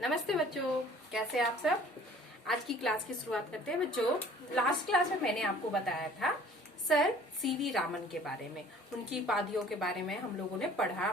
नमस्ते बच्चों, कैसे आप सब। आज की क्लास की शुरुआत करते हैं बच्चों। लास्ट क्लास में मैंने आपको बताया था सर सीवी रामन के बारे में, उनकी उपाधियों के बारे में हम लोगों ने पढ़ा।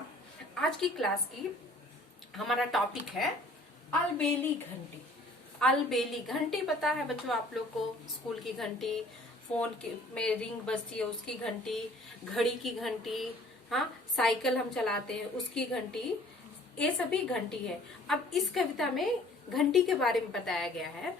आज की क्लास की हमारा टॉपिक है अलबेली घंटी। अलबेली घंटी पता है बच्चों आप लोग को, स्कूल की घंटी, फोन में रिंग बजती है उसकी घंटी, घड़ी की घंटी, हाँ साइकिल हम चलाते हैं उसकी घंटी, ये सभी घंटी है। अब इस कविता में घंटी के बारे में बताया गया है।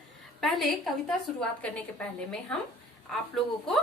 पहले कविता शुरुआत करने के पहले में हम आप लोगों को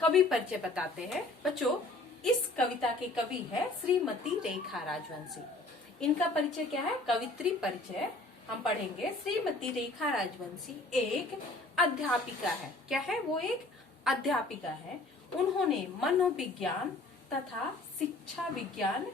कवि परिचय बताते हैं बच्चों। इस कविता के कवि है श्रीमती रेखा राजवंशी। इनका परिचय क्या है, कवित्री परिचय हम पढ़ेंगे। श्रीमती रेखा राजवंशी एक अध्यापिका है। क्या है वो, एक अध्यापिका है। उन्होंने मनोविज्ञान तथा शिक्षा विज्ञान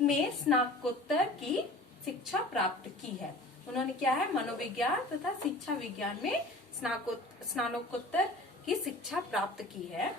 में स्नातकोत्तर की शिक्षा प्राप्त की है। उन्होंने क्या है, मनोविज्ञान तथा शिक्षा विज्ञान में स्नातकोत्तर की शिक्षा प्राप्त की है।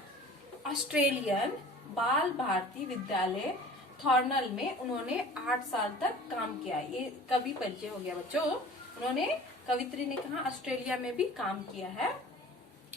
ऑस्ट्रेलियन बाल भारती विद्यालय थॉर्नल में उन्होंने 8 साल तक काम किया। ये कवि परिचय हो गया बच्चों। उन्होंने, कवित्री ने कहा, ऑस्ट्रेलिया में भी काम किया है।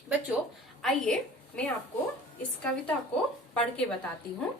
बच्चों आइए मैं आपको इस कविता को पढ़ के बताती हूँ।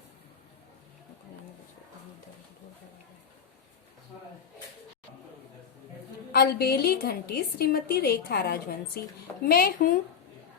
अलबेली घंटी, श्रीमती रेखा राजवंशी। मैं हूँ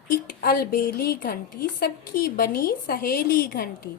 एक अलबेली घंटी, सबकी बनी सहेली घंटी।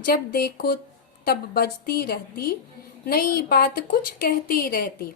जब देखो तब बजती रहती, नई बात कुछ कहती रहती।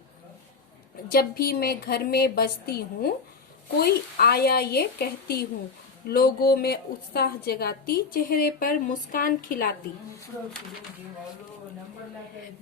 जब भी मैं घर में बजती हूँ, कोई आया ये कहती हूँ। लोगों में उत्साह जगाती, चेहरे पर मुस्कान खिलाती।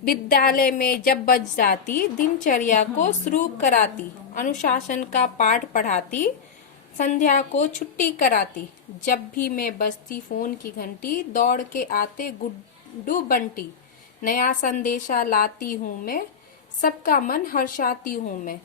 विद्यालय में जब बज जाती, दिनचर्या को शुरू कराती। अनुशासन का पाठ पढ़ाती, संध्या को छुट्टी कराती। जब भी मैं बजती फोन की घंटी, दौड़ के आते गुड्डू बंटी। नया संदेशा लाती हूँ मैं, सबका मन हर्षाती हूँ मैं।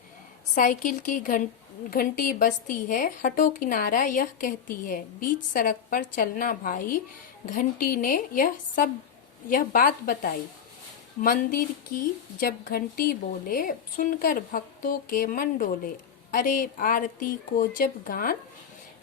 साइकिल की घंटी बजती है, हटो किनारा यह कहती है। बीच सड़क पर चलना भाई, घंटी ने यह बात बताई। मंदिर की जब घंटी बोले, सुनकर भक्तों के मन डोले। अरे आरती को जब गान,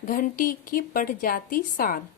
घंटी की बढ़ जाती शान।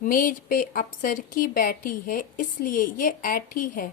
मेज पे अफसर की बैठी है, इसलिए ये ऐठी है।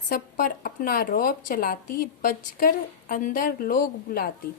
सब पर अपना रौब चलाती, बजकर अंदर लोग बुलाती।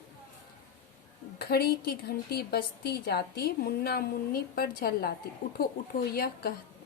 घड़ी की घंटी बजती जाती, मुन्ना मुन्नी पर झल्लाती। उठो उठो यह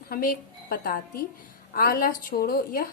हमें बताती, आलस छोड़ो यह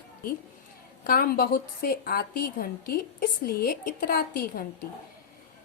काम बहुत से आती घंटी, इसलिए इतराती घंटी।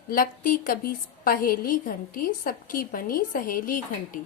लगती कभी पहेली घंटी, सबकी बनी सहेली घंटी।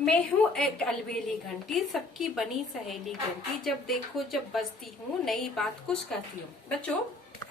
मैं हूँ एक अलबेली घंटी, सबकी बनी सहेली घंटी। जब देखो जब बजती हूँ, नई बात कुछ कहती हूँ। बच्चों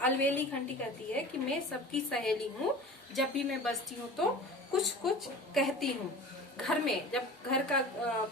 अलबेली घंटी कहती है कि मैं सबकी सहेली हूँ। जब भी मैं बजती हूँ तो कुछ कुछ कहती हूँ। घर में जब घर का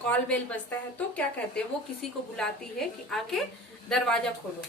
कॉल बेल बजता है तो क्या कहते हैं, वो किसी को बुलाती है कि आके दरवाजा खोलो।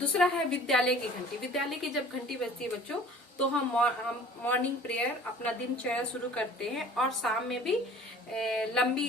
दूसरा है विद्यालय की घंटी। विद्यालय की जब घंटी बजती है बच्चों, तो हम मॉर्निंग प्रेयर, अपना दिनचर्या शुरू करते हैं। और शाम में भी लंबी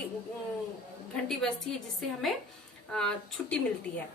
घंटी बजती है, जिससे हमें छुट्टी मिलती है।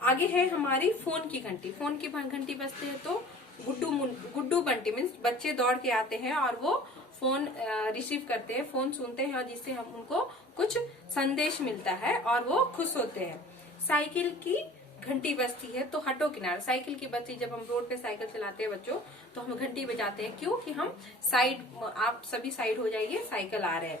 आगे है हमारी फोन की घंटी। फोन की घंटी बजती है तो गुड्डू बंटी मीन्स बच्चे दौड़ के आते हैं और वो फोन रिसीव करते हैं, फोन सुनते हैं, और जिससे हम उनको कुछ संदेश मिलता है और वो खुश होते हैं। साइकिल की घंटी बजती है तो हटो किनारे। साइकिल की बजती, जब हम रोड पे साइकिल चलाते हैं बच्चों, तो हम घंटी बजाते हैं। क्यों कि हम साइड, आप सभी साइड हो जाइए, साइकिल आ रहे हैं।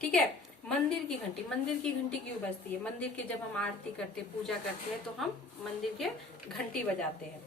ठीक है। मंदिर की घंटी। मंदिर की घंटी क्यों बजती है, मंदिर की जब हम आरती करते, पूजा करते हैं, तो हम मंदिर के घंटी बजाते हैं।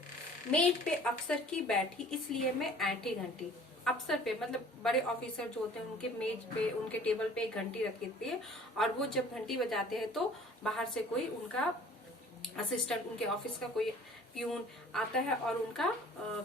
मेज पे अफसर की बैठी, इसलिए मैं ऐठी घंटी। अफसर पे मतलब बड़े ऑफिसर जो होते हैं, उनके मेज पे, उनके टेबल पे एक घंटी रखी होती है, और वो जब घंटी बजाते हैं तो बाहर से कोई उनका असिस्टेंट, उनके ऑफिस का कोई प्यून आता है और उनका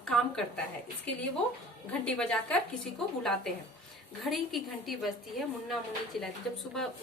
काम करता है। इसके लिए वो घंटी बजाकर किसी को बुलाते हैं। घड़ी की घंटी बजती है, मुन्ना मुन्नी चिल्लाती। जब सुबह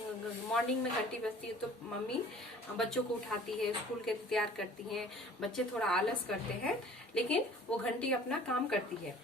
मॉर्निंग में घंटी बजती है तो मम्मी बच्चों को उठाती है, स्कूल के तैयार करती हैं। बच्चे थोड़ा आलस करते हैं, लेकिन वो घंटी अपना काम करती है।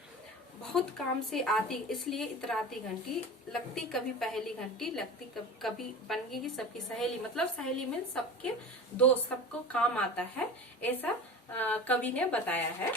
बहुत काम से आती इसलिए इतराती घंटी, लगती कभी पहली घंटी, लगती कभी बन गई सबकी सहेली। मतलब सहेली में सबके दोस्त, सबको काम आता है, ऐसा कवि ने बताया है।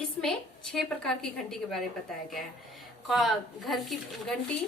इसमें 6 प्रकार की घंटी के बारे में बताया गया है। घर की घंटी,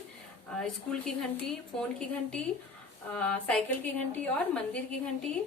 स्कूल की घंटी, फोन की घंटी, साइकिल की घंटी और मंदिर की घंटी,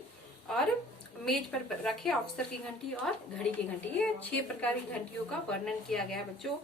और मेज पर रखे अफसर की घंटी और घड़ी की घंटी। ये 6 प्रकार की घंटियों का वर्णन किया गया है बच्चों।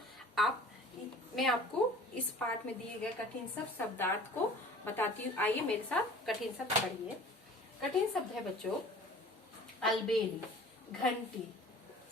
मैं आपको इस पाठ में दिए गए कठिन शब्दार्थ को बताती हूँ। आइए मेरे साथ कठिन शब्द पढ़िए। कठिन शब्द है बच्चों अलबेली, घंटी,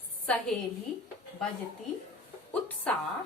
सहेली, बजती, उत्साह,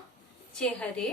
चेहरे,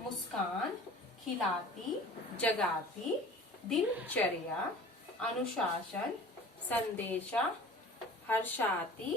मुस्कान, खिलाती, जगाती, दिनचर्या, अनुशासन, संदेशा, हर्षाती,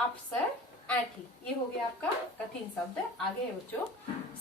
अफसर, ऐठी। ये हो गया आपका कठिन शब्द। आगे है बच्चों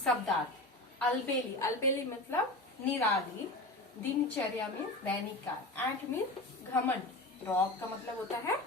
शब्दार्थ। अलबेली, अलबेली मतलब निराली, दिनचर्या में दैनिक कार्य, ऐठ मीन्स घमंड, रौब का मतलब होता है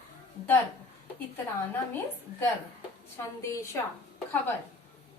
दर्प, इतराना मीन्स गर्व, संदेशा खबर,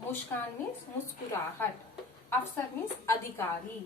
मुस्कान मीन्स मुस्कुराहट, अफसर मीन्स अधिकारी,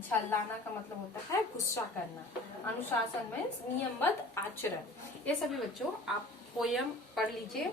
झल्लाना का मतलब होता है गुस्सा करना, अनुशासन मीन्स नियमबद्ध आचरण। ये सभी बच्चों आप पोयम पढ़ लीजिए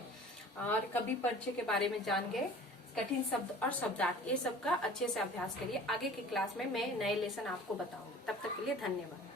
और कवि परिचय के बारे में जान गए। कठिन शब्द और शब्दार्थ ये सब का अच्छे से अभ्यास करिए। आगे की क्लास में मैं नए लेसन आपको बताऊंगी। तब तक के लिए धन्यवाद।